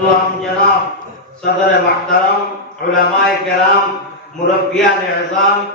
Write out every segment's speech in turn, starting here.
जनाब सदर महतरम उलमाए केराम मुरब्बियान एज़ाम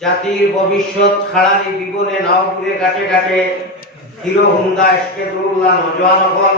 জাতির ভবিষ্যৎ খাড়ানি বিবনে নাওপুরে কাটে কাটে হিরো হুন্ডা এসকেদুল্লাহ নজওয়ান হল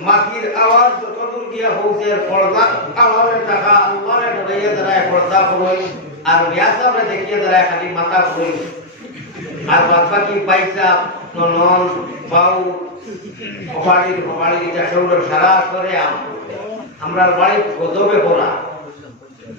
মাটির আওয়াজ যতদূর গিয়া হউছের পর্দা আওয়াজের টাকা আল্লাহরে ডরাইয়া দাঁড়ায় পর্দা করই আর রিয়াসাবরে দেখিয়ে দাঁড়ায় খালি মাথা করই আর বাকি পয়সা নন বাউ বাড়ির চাষৌর সারা করে আমরার বাড়ি গজবে পড়া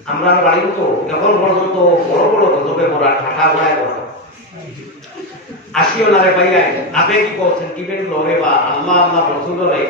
আমরার বাড়ি তো এখন পর্যন্ত বড় বড় গজবে পড়া ঠাঠা ভরায় পড়া আসিও না রে ভাইয়াই আবে কি বলছেন কিবেন লরে বা আল্লাহ আল্লাহ রসুলরে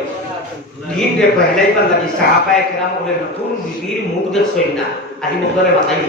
দিন রে পহলাই পার লাগি সাহাবায়ে কেরাম বলে নতুন বিবির মুখ দেখছই না আজি মুখ ধরে বাতাই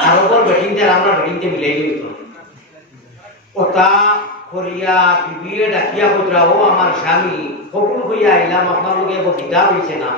আর ওপর বেটিং তে আমরা বেটিং তে মিলাই দিই তো ওটা করিয়া বিবিরে ডাকিয়া কইরা ও আমার স্বামী কখন হইয়া আইলাম আপনার লগে বকিতা হইছে না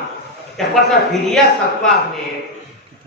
একবার তা ফিরিয়া সাতপা আপনি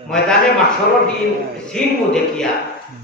ময়দানে মাশরর দিন সিন মু দেখিয়া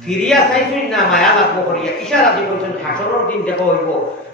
ফিরিয়া চাইছই না মায়া লাগবো করিয়া ইশারা দি কইছেন হাশরর দিন দেখো হইব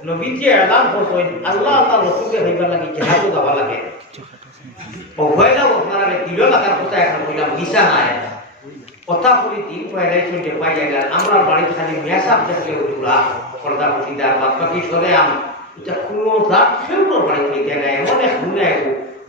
নবীজি এলান করছেন আল্লাহ আল্লাহ রাসূলকে হইবা লাগি জিহাদে যাওয়া লাগে ও হইলা আপনারা দিল লাগার কথা এখন কইলাম দিশা নাই কথা করি দিন পয়লাইছেন যে পাই জায়গা আমরা বাড়ি খালি মেসাব দেখলে উঠুলা পর্দা পর্দার বাকি সরে এটা কোনো রাত ফেউনো বাড়ি থেকে নাই এমন এক গুণে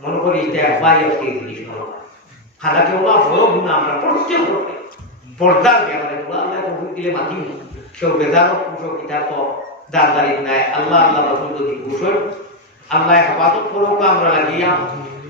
মনে করি এটা একবার একটি জিনিস মনে হয় হালাকে ওরা বড় গুণা আমরা প্রত্যেক করতে পর্দার ব্যাপারে ওরা আল্লাহ কবুল দিলে মাতি কেউ বেজারত পুষো কিতা তো দারদারি নাই আল্লাহ আল্লাহ রসুল যদি পুষো আল্লাহ হেফাজত করুক আমরা লাগিয়া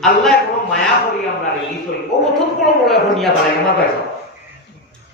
আল্লাহ বড় মায়া করি আমরা রেডি করি ও অথত বড় বড় এখন নিয়ে পালাই আমার পাইছ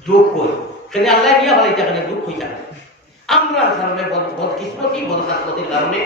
দুঃখ করি কেন আল্লাহ নিয়ে পালাই তাকে দুঃখ হয়ে থাকে আমরা কারণে বদকিসমতি বদখাসলতির কারণে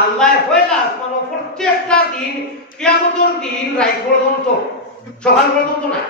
আল্লাহ পয়লা আসমান প্রত্যেকটা দিন কিয়ামতের দিন রাত পর্যন্ত সকাল পর্যন্ত না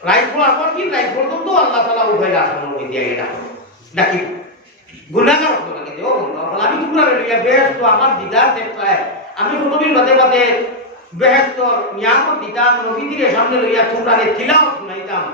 রাত পড়ার দিন রাত পর্যন্ত আল্লাহ তাআলা পয়লা আসমান দিয়ে এটা নাকি গুনাহগার হতো নাকি দেও আমি তোমরা রেডিয়া বেহেশত তো আমার দিদার দেখতে আমি কোনদিন বাদে বাদে বেহেশত নিয়ামত দিতাম নবীদের সামনে লইয়া তোমরা তিলাওয়াত শুনাইতাম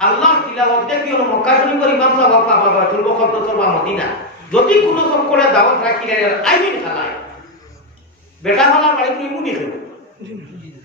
আল্লাহর তিলাওয়াত দেখি হলো মক্কা শরীফের ইমাম সাহেব বাবা তুলব কত সবা মদিনা যদি কোনো সব করে দাওয়াত রাখি আইবিন খালায় বেটা খালার বাড়ি তুই মুনি খেলো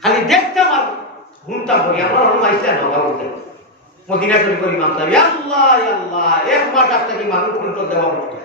খালি দেখতাম আর ঘুমতাম করি আমার হলো মাইসা নগা বলতে মদিনা শরীফের ইমাম সাহেব আল্লাহ আল্লাহ এক মাস আগ থেকে মানুষ কন্ট্রোল দেওয়া হতো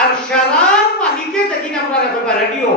আর সারা মালিকে দেখি আমরা একেবারে রেডিও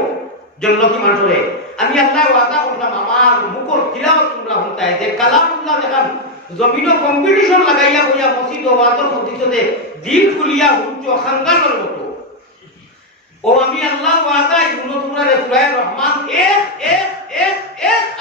জন্নতি মানুষরে আমি আল্লাহ ওয়াদা করলাম আমার মুখর তিলাওয়াত তোমরা হতায় যে কালামুল্লাহ দেখান জমিনো কম্পিটিশন লাগাইয়া বইয়া মসজিদ ওয়াজর মসজিদে দিল খুলিয়া হুঞ্চ খানদানের মতো ও আমি আল্লাহ ওয়াদাই গুলো তোমরা সূরা রহমান এক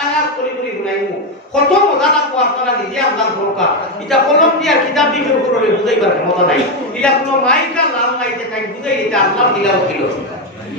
আয়াত করে করে গুনাইমু কত মজা লাগবো আপনারা নিজে আল্লাহ দরকার এটা কলম দিয়া কিতাব দিয়ে শুরু করে বুঝাইবার ক্ষমতা নাই এটা কোনো মাইকা লাল লাইতে তাই বুঝাই এটা আল্লাহর দিলাও ছিল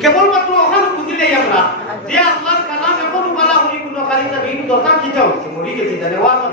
কেবলমাত্র ওখানে বুঝিলেই আমরা যে আল্লাহর কালাম এখন বলা উনি কোনো খালি তা ভিন্ন দশা কিতা হচ্ছে মরি গেছে জানে ওয়াজা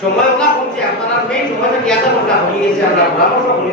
সময় ওলা হচ্ছে আপনারা মেইন সময়টা জ্ঞাতা ওটা হয়ে গেছে আমরা পরামর্শ করি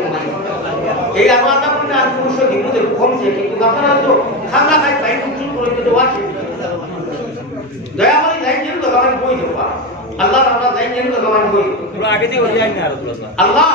এই আমার আপনার আর পুরুষ দিবদের কমছে কিন্তু আপনারা তো খানা খাই পাই চুল করে দিতে আছে দয়া করে যাই যেন তো গান বই দেবা আল্লাহ আমরা যাই যেন তো গান বই পুরো আগে দিয়ে হয়ে যায় না আল্লাহ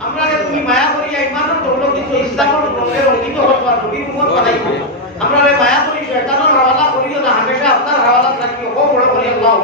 আমরা যে তুমি মায়া করি ইমানের তোমরা কিছু ইসলামের রঙের অঙ্কিত হওয়ার পর নবীর উম্মত বানাইছো আমরা রে মায়া করি শয়তানের হাওয়ালা করিও না হামেশা আপনার হাওয়ালা রাখিও ও বড় করি আল্লাহ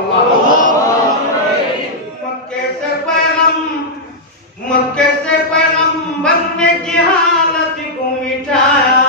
मक्के से पैगंबर ने जहालत को मिटाया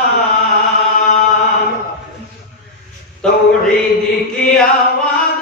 तौहीद की आवाज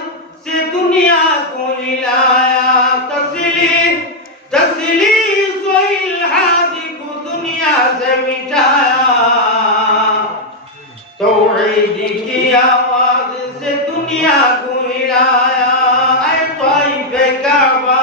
से दुनिया को हिलाया तस्लीस व इल्हाद को दुनिया से मिटाया तौहीद की आवाज से दुनिया को हिलाया ऐ तौहीद काबा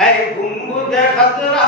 ऐ गुंबद खतरा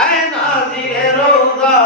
ऐ नाज़िर रोज़ा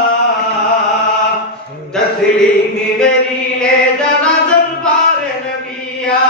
तस्लीम मेरी ले जाना दरबार नबिया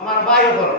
আমার ভাই হল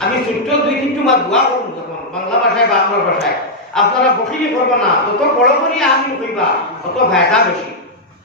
আমি ছোট্ট দুই তিনটু মাস দোয়া করব যখন বাংলা ভাষায় বা আমার ভাষায় আপনারা বকিলি করবা না, যত বড় করি আমি কইবা তত ফায়দা বেশি।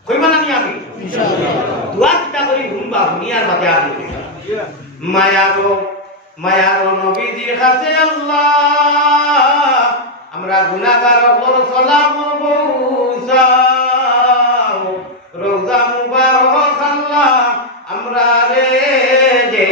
কইবা না আমি দোয়া কিতা করি ঘুমবা দুনিয়ার বাদে আমি মায়ারো নবীজির কাছে আল্লাহ আমরা গুনাহগার ওপর সালাম পৌঁছাও, রওজা মুবারক আল্লাহ আমরা রে যে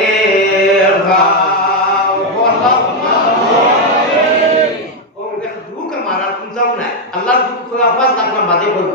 ভাও আল্লাহর দুঃখ আওয়াজ আপনার মাঝে বলব।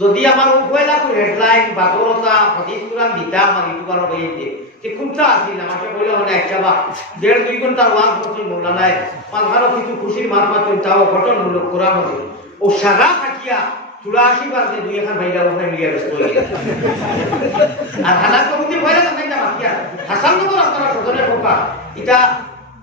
যদি আমার উপয়লা করে হেডলাইন বাদরতা হাদিস কুরআন দিতা আমার ইউটিউবার হইতে যে কোনটা আছিল আমাকে বলে না একটা বা 1.5-2 ঘন্টার ওয়াজ করছি মৌলানায় পাঁচবারও কিছু খুশির মাত মাতুন তাও ঘটনামূলক কোরআন হবে ও সারা থাকিয়া 84 বার যে দুই এখন ভাইরা ওখানে নিয়ে ব্যস্ত হয়ে গেছে। আর হালাত কমিটি ভয়লা না মাতিয়া হাসান নগর আপনারা সদরে খোকা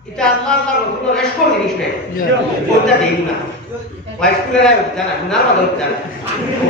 এটা আল্লাহ রাসূলের রেশকো জিনিস নেই ওটা দেই না ওয়াইস্কুলের জানা গুনার বাদ জানা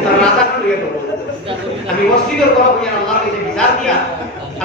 তার রাজা করে দেব। আমি মসজিদের তরফ হইয়া আল্লাহর কাছে বিচার দিয়া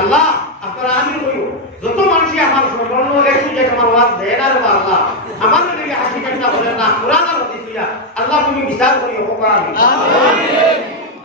আল্লাহ আপনারা আমিন কইও যত মানুষই আমার স্মরণ রেখে যে আমার ওয়াজ দেয় না রে আল্লাহ আমার লাগে হাসি কান্না বলেন না কোরআন আর হাদিস দিয়া আল্লাহ তুমি বিচার করিও হোকা আমিন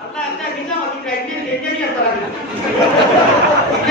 আল্লাহ একটা বিচার মাটি রাইতে লেজে নিয়ে আপনারা দিবেন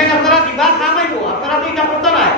এটা আপনারা দিবা খামাইবো আপনারা তো এটা করতে নাই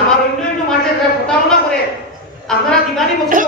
আমার অন্য মানুষের প্রতারণা করে আপনারা দিবানি বসে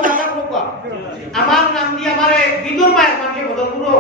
আমার নাম দিয়ে আমার বিদুর মায়ের মানুষের মতো পুরো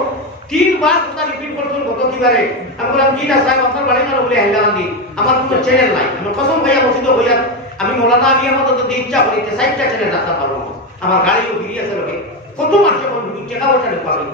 3 বার কথা রিপিট করছেন গত দিবারে আমি বললাম কি না সাহেব আপনার বাড়ি না বলে হাইলাম দি আমার কোনো চ্যানেল নাই আমি কসম ভাইয়া মসজিদ হইয়া আমি মৌলানা আলী আমার যদি ইচ্ছা করি 60টা চ্যানেল রাখতে পারবো আমার গাড়িও ফিরিয়ে আছে লোকে কত মানুষের বলবো টাকা ওঠাতে পারবো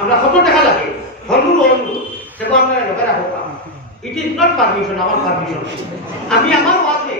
আমরা কত টাকা লাগে হলুর সেটা আপনারা লোকেরা হোক ইট ইজ নট পারমিশন আমার পারমিশন আমি আমার ওয়াজে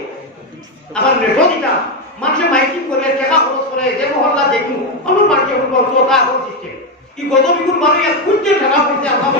আমার নেটও দিতাম মানুষের মাইকিং করে টাকা খরচ করে যে মহল্লা দেখুন অন্য মানুষের বলতো তা এখন সিস্টেম কি গত বিগুন মানুষ খুঁজছে টাকা পড়ছে আমার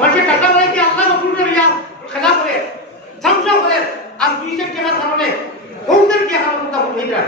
মানুষের টাকা লাইতে আল্লাহ রসুলের ইয়া খেলা করে ধ্বংস করে আর 200 টাকার কারণে কৌদের কি আমার কথা বলতে যান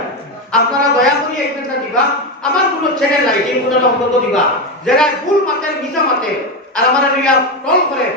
আপনারা দয়া করে এই কথা দিবা আমার কোনো চ্যানেল নাই এই কথাটা অন্তত দিবা যারা ভুল মাতে মিছা মাতে আর আমার ইয়া টল করে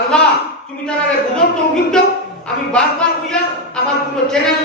আল্লাহ তুমি তারারে বুঝন তৌফিক দাও আমি বারবার হইয়া আমার কোনো চ্যানেল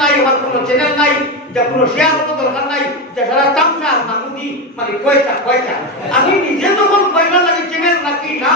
নাই যা কোনো শেয়ার হতো দরকার নাই যে সারা তামসা নামুদি মানে পয়সা আমি নিজে যখন পয়সা লাগে চ্যানেল রাখি না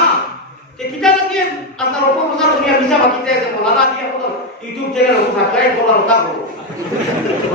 যে কিটা লাগে আপনার অপপ্রচার দুনিয়া মিশা বাকিতে যে মৌলানা দিয়া বলো ইউটিউব চ্যানেল সাবস্ক্রাইব করার কথা বলো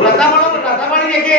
রাতা বাড়ি রেখে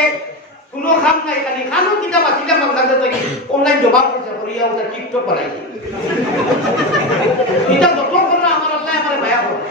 কোনো খাম নাই খালি খানো কিটা বাকিটা বাংলাদেশ থেকে অনলাইন জবাব করছে করিয়া ওটা টিকটক বানাইছে এটা যত করলে আমার আল্লাহ আমার মায়া করে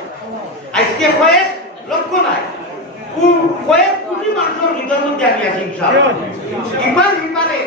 আজকে কয়েক লক্ষ নাই কয়েক কোটি মানুষের হৃদয়ের মধ্যে আমি আছি ইনশাআল্লাহ ইমানে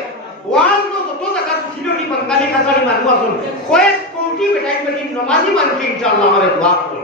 ওয়ার্ল্ড যত জায়গা ছিল নি বাঙালি কাছারি মানুষ আছেন কয়েক কোটি বেটাই বেটি নমাজি মানুষ ইনশাআল্লাহ আমারে দোয়া করে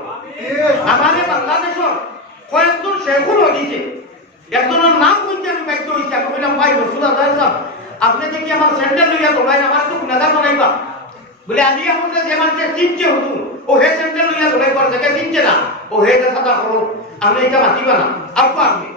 আমাদের বাংলাদেশের কয়েকজন শেখুল হদিছে একজনের নাম কইতে আমি বাধ্য হইছি আমি কইলাম ভাই রসুল আল্লাহ সাহেব আপনি দেখি আমার স্যান্ডেল লইয়া দৌড়াই আমার তো গুনাহগার বানাইবা বলে আলী আমাদের যে মানুষের চিনছে হুজুর ও হে স্যান্ডেল লইয়া দৌড়াই করে দেখে চিনছে না ও হে সাদা করো আমি এটা মাতিবা না আব্বা আপনি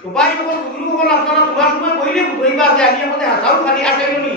তো ভাই যখন হুজুর বল আপনারা তোমার সময় বইলে বুঝাইবা যে আলী আমাদের হাসাও খালি আটাইলো নি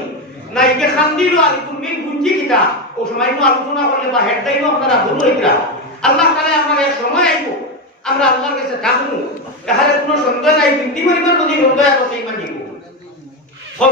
না ইকে খান্দিল আলী তুমি বুঝছি কিটা ও সময় নো আলোচনা করলে বা হেড দাইনো আপনারা বলু ইকরা আল্লাহ তাআলা আমার এক সময় আইবো আমরা আল্লাহর কাছে ডাকবো তাহলে কোনো সন্দেহ নাই বৃদ্ধি পরিমাণ যদি সন্দেহ আছে ইমান দিব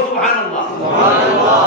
সুবহানাল্লাহ সুবহানাল্লাহ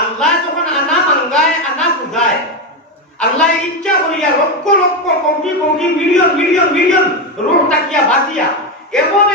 আল্লাহ যখন আনা মাঙ্গায় আনা বুঝায় আল্লাহ ইচ্ছা করিয়া লক্ষ লক্ষ কোটি কোটি মিলিয়ন রূহ তাকিয়া বাঁচিয়া এমন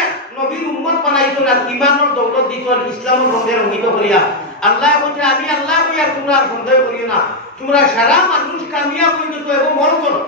এক নবীর উম্মত বানাইছো না ইমানের দৌলত দিছো ইসলামের রঙে রঙিত করিয়া আল্লাহ বলছে আমি আল্লাহ কইয়া তোমরা সন্দেহ করিও না তোমরা সারা মানুষ কামিয়াব হইতেছো এবং মরছো না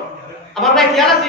আমার ভাই খেয়াল আছে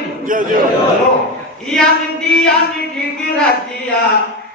ইয়া নিন্দি আমি ঠিক রাখিয়া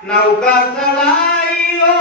নৌকা চালাইও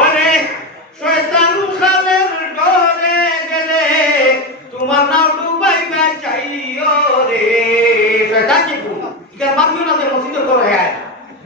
ওরে শয়তান খালের ডরে গেলে তোমার নাও ডুবাইবা চাইও রে শয়তান কি কো ইকার মাগিও না যে মসজিদে করে আয়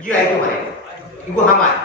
জি আইতো পারে ইগো হামায়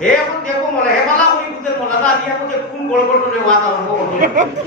হে এখন দেখো মলে হে বালা উনি বুঝে মলানা দিয়া মতে কোন বড় বড় রে ওয়াজ আরম্ভ করলো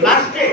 লাস্টে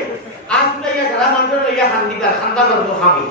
আজলাইয়া যারা মানুষের ইয়া হান্দিবা খান্দার তো খাবি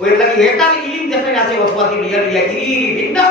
ওই লাগি হেটার ইলিম দেখেন আছে ওসওয়াতি লিয়া ইরি বিন্দা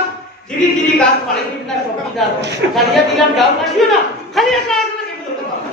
ধীরে গাছ পাড়ে বিন্দা সবজি দাও খালিয়া দিলাম ডাউন আসিও না খালি একটা আসলে কেমন করতে পারো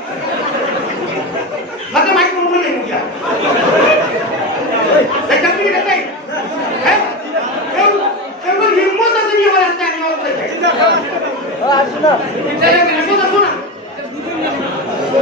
মানে মাইক কোন হয়ে গিয়া এই কাপড়ি দেখাই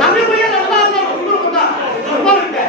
আমি কইয়া আল্লাহ আল্লাহ রসুলের কথা দুর্বল হইতে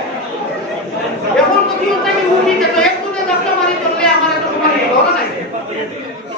এখন যদি ওটাকে উঠি তো একটু দাপটা মারি করলে আমার একটু মারি হবে না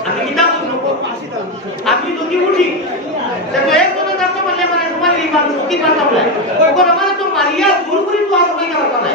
আমি কিতাব আমি যদি উঠি তো একটু দাপটা মারলে আমার সময় ইমান কি করতাম না ওর আমার তো মারিয়া দূর করে তো আর সময় করতাম না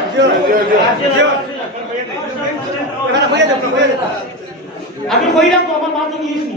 আমি কইলাম তো আমার মা তো নিয়েছি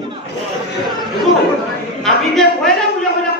আমি যে কইলাম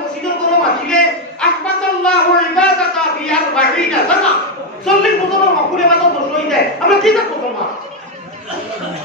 মসজিদের কোনো মাসিলে আকবাতাল্লাহু ইবাদাতা ফি 40 সানা 40 বছর মাকুলে বাদ দোষ হই যায় আমরা কি করব তোমার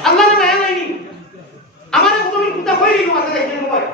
আল্লাহ না মায়া নাইনি আমারে কত কথা কইলি না মাথা যাইতে নয়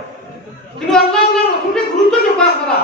কিন্তু আল্লাহ আল্লাহ রাসূলের গুরুত্ব জবাব করা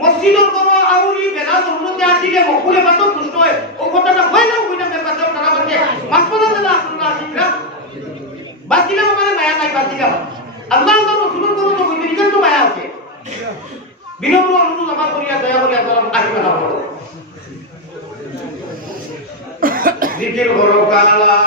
মসজিদের কোনো আউলি বেলা জরুরতে আসিলে মাকুলে বাদ দোষ হয় ও কথাটা কইলাম মের কথা তারা বলছে মাসপালা না আল্লাহ আসিরা বাতিলা মানে মায়া নাই বাতিলা আল্লাহ আল্লাহ রাসূলের কোনো তো কইতে কিন্তু মায়া আছে বিনম্র অনুরোধ আমার করিয়া দয়া করিয়া আপনারা আশীর্বাদ করুন জিকির করো লা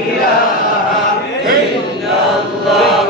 ইলাহা ইল্লাল্লাহ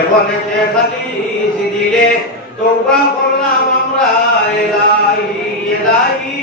এখনেতে খালি দিলে তওবা করলাম আমরা ইলাহি ইলাহি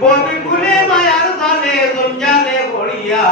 বমি খুলে মায়ার জালে জঞ্জালে ভরিয়া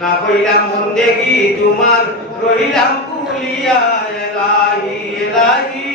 না কইলাম বন্দেগি তোমার রহিলাম কুলিয়া ইলাহি ইলাহি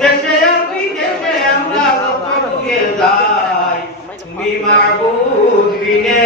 দেশে আর বিদেশে আমরা যতটুকু যাই তুমি মাবুদ বিনে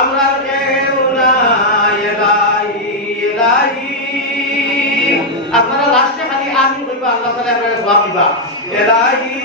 আমরা কেউ নাই ইলাহি ইলাহি আপনারা লাস্টে খালি আমিন কইবা আল্লাহ তাআলা আপনারা জবাব দিবা ইলাহি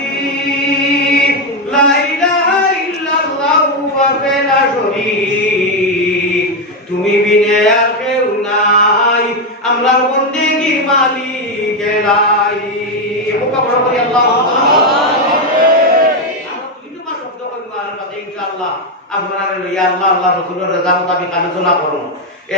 লা ইলাহা ইল্লাল্লাহু ওয়া লা শরীক তুমি বিনে আর কেউ নাই আমরা বন্দেগীর মালিক ইলাহি মুকা বড় করে আল্লাহ ইনশাআল্লাহ আপনারা ইয়া আল্লাহ আল্লাহ রাসূলের রাজা মোতাবেক আলোচনা করুন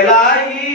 ইলাহি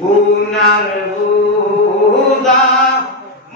গুনার বুদা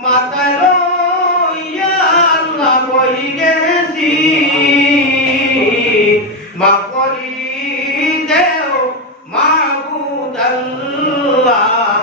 মাথায় লইয়া আল্লাহ বই গেছি মা করি দেও মাবুদ আল্লাহ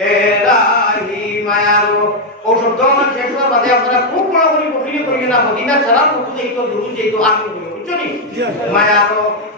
ইলাহি মায়ারো ও শব্দ আমার শেষ হওয়ার বাদে আপনারা খুব বড় করে বকিয়ে করি না মদিনা ছাড়া প্রভু যেত দুরুদ যেত আমি বলি বুঝছো নি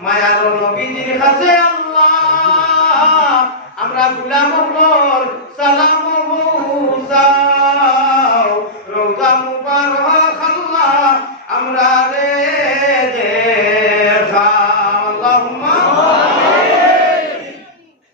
মায়ারো নবীজির কাছে আল্লাহ আমরা গোলাম হল সালাম মুসাও রওজা মুবারক আল্লাহ আমরা রে দেখা আল্লাহুম্মা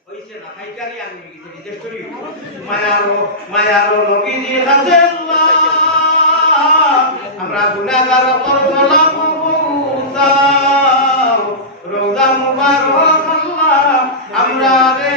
হইছে না খাইকারি আমি বিদেশ করি মায়ারো নবীজির কাছে আল্লাহ আমরা গুনাহগার হল সালাম মুসাও রওজা মুবারক আল্লাহ আমরা রে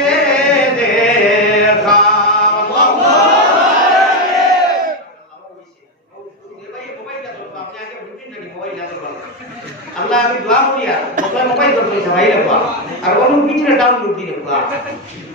আল্লাহ আমি দোয়া করিয়া তোমরা মোবাইল ধরতে সবাই রাখবা আর অনু পিছনে ডাউনলোড দিয়ে রাখবা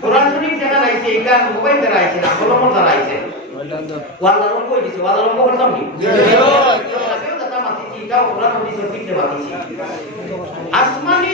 কোরআন শরীফ যেটা রাইছে এটা মোবাইল দ্বারা আইছে না কলম দ্বারা আইছে ওয়ালা রং কই দিছে ওয়ালা রং করতাম নি দাদা মাতি এটা কোরআন হাদিস পিছনে মাতিছি আসমানি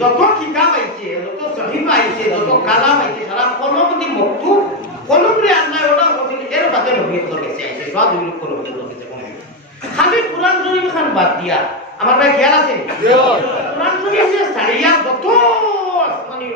যত কিতাব আইছে যত সহিহ আইছে যত কালাম আইছে সারা কলম দি মক্তু কলম রে আল্লাহ ওটা বলে এর বাদে নবী করতেছে আইছে সব দিন কলম করতেছে খালি কোরআন শরীফ খান বাদ দিয়া আমার ভাই খেয়াল আছে কোরআন শরীফে সারিয়া যত আসমানি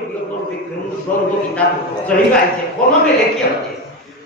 গ্রন্থ কিতাব শরীফ আছে কলমে লেখি আছে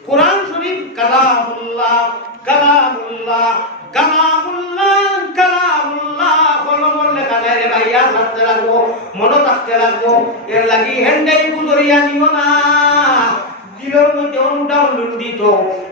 কোরআন শরীফ কালামুল্লাহ কালামুল্লাহ কালামুল্লাহ কালামুল্লাহ কলমে লেখা যায় রে ভাইয়া থাকতে লাগবো মনে থাকতে লাগবো এর লাগি হেন্ডাই গুজরিয়া নিও না দিলের মধ্যে ডাউনলোড দিত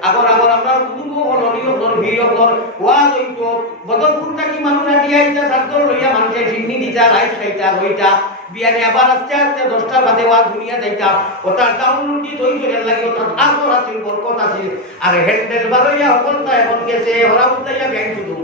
আগর আমরা দুগো হলনিও দর ভিড় দর ওয়াজ হইত বদরপুর থাকি মানুষ আটি আইতা সাতর লইয়া মানুষে জিন্নি দিতা রাইট খাইতা হইতা বিয়ানে আবার আস্তে আস্তে 10টার বাদে ওয়াজ দুনিয়া যাইতা ওটা ডাউনলোড দিত হই চলে লাগি ওটা আসর আছিল বরকত আছিল আর হ্যান্ডেল বারইয়া হকলতা এখন গেছে হরা উতাইয়া ব্যাংক দুদু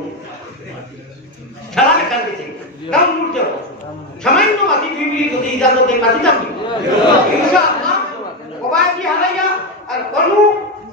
সারা লেখা দিয়েছে নাম মুড়তে সামান্য মাটি দুই মিনিট যদি ইজাজত দেয় মাটি যাবি ইনশাআল্লাহ কবাই কি হারাইয়া আর কোন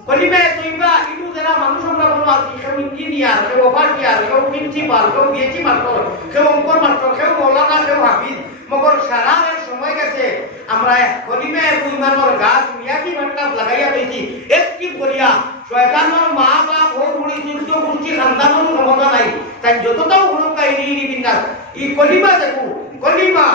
কলিমে তৈবা ইনু যারা মানুষ আমরা কোন আছে কেউ ইঞ্জিনিয়ার কেউ অফিসার কেউ প্রিন্সিপাল কেউ বিএসসি মাস্টার কেউ অঙ্কর মাস্টার কেউ মৌলানা কেউ হাফিজ মগর সারা সময় গেছে আমরা কলিমে ইমানের গাছ মিয়াকি মাট্টাস লাগাইয়া পেয়েছি একটি করিয়া শয়তানের মা বাপ ও মুড়ি চুলতো গুষ্টি খানদানের ক্ষমতা নাই তাই যতটাও হলো কাহিনী বিন্যাস এই কলিমা দেখো কলিমা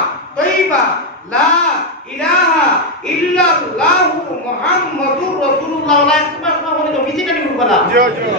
তৈবা লা ইলাহা ইল্লাল্লাহু মুহাম্মাদুর রাসূলুল্লাহ একবার বলে তো মিছি কানি বলা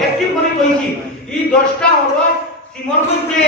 একটি করে কইছি এই 10টা হলো সিমর মধ্যে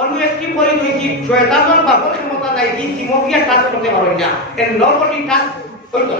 অন্য একটি করে কইছি শয়তানের বাপের ক্ষমতা নাই এই সিমকিয়া টাচ করতে পারবে না এর নরবটি টাচ কইতো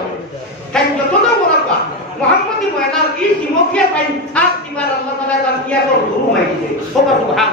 তাই যতটা বড়কা মুহাম্মাদি ময়নার এই সিমকিয়া পাই থাক দিবার আল্লাহ তাআলা তার কিয়া তো দূর হয়ে গেছে সুবহানাল্লাহ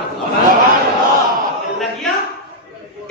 লাগিয়া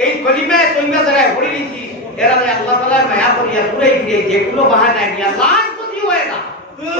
এই কলিমা তৈবা জায়গায় পড়ে দিয়েছি এরা আল্লাহ তাআলা মায়া করিয়া ঘুরে ফিরে যেগুলো বাহানা নিয়ে লাখ যদি হয় না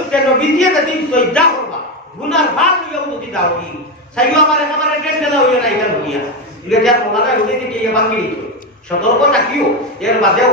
সে নবীজিয়ে দিন সইদা করবা গুনার ভার নিয়ে যদি দাও কি সাইও আমার একেবারে ডেট দেলা হইয়া না এটা দুনিয়া এটা যার মোলানা হইতে থেকে ইয়ে বাঙ্গি দিত সতর্ক থাকিও এর বাদেও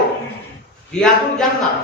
রিয়াজুল জান্নাত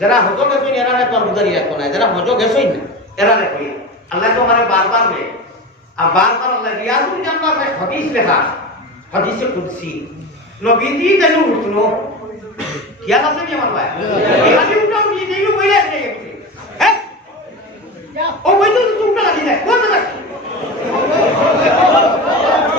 যারা হজো গেছেন এরা তোর বুঝারি রাখো না যারা হজো গেছেন না এরা রাখো আল্লাহ তো আমারে বারবার রে আর বারবার আল্লাহ রিয়াজুল জান্নাত এক হাদিস লেখা হাদিসে কুদসি নবীজি কেন উঠলো খেয়াল আছে কি আমার ভাই এই হাদিসটাও নিয়ে যাইও বইলে যাই হ্যাঁ ও বইতো তুমি লাগি যায় কোন জায়গা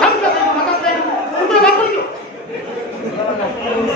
আমরা তো মাথা নাই উঠে বাপইও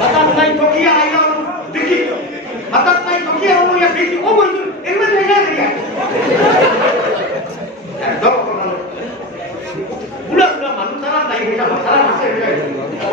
মাথা নাই ঠকিয়া আইলো দেখি মাথা নাই ঠকিয়া হলো ইয়া দেখি ও বইতো এমন জায়গা দিয়া একদম বুড়া বুড়া মানুষ তারা নাই এটা মাথা আছে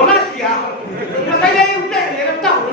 ওনা কিয়া না তাইলে উঠে এরটা হলো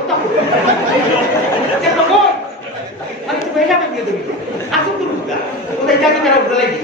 কে তো বল মানে তুই বেলা দিয়ে দিবি আসুন তুই বুঝা ওটা জানি তারা উঠে লাগি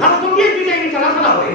খালি তো কি তুই জানি সালা সালা হয়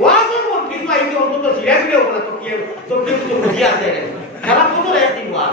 ওয়াজও মত কিছু আইতে অন্তত সিরা দিলে ওরা তো কি তো কিছু বুঝিয়া দেয় খেলা কত একদিন ওয়া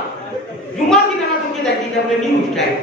জুমার দিন না তোকে দেখি তাহলে নিউজ টাইম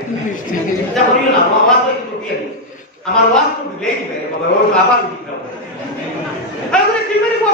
এটা হইল না ওয়াজ হইতো তো কি আমার ওয়াজ তো দিলেই দিবে বাবা ও আবার উঠি দাও আরে কি মেরে কো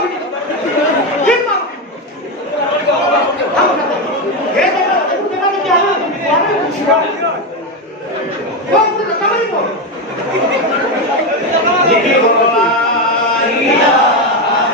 কি মা হে দাদা উঠে না কি হলো ও তো কামাই কো জিকি বলা ইলাহা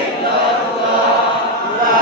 ইল্লাল্লাহ লা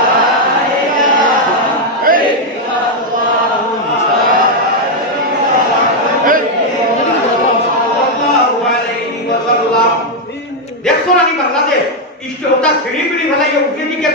ইলাহা ইল্লাল্লাহ দেখছো না বাংলাদেশ ইষ্টতা ছিড়ি বিড়ি ফেলাইয়া উঠে দিকে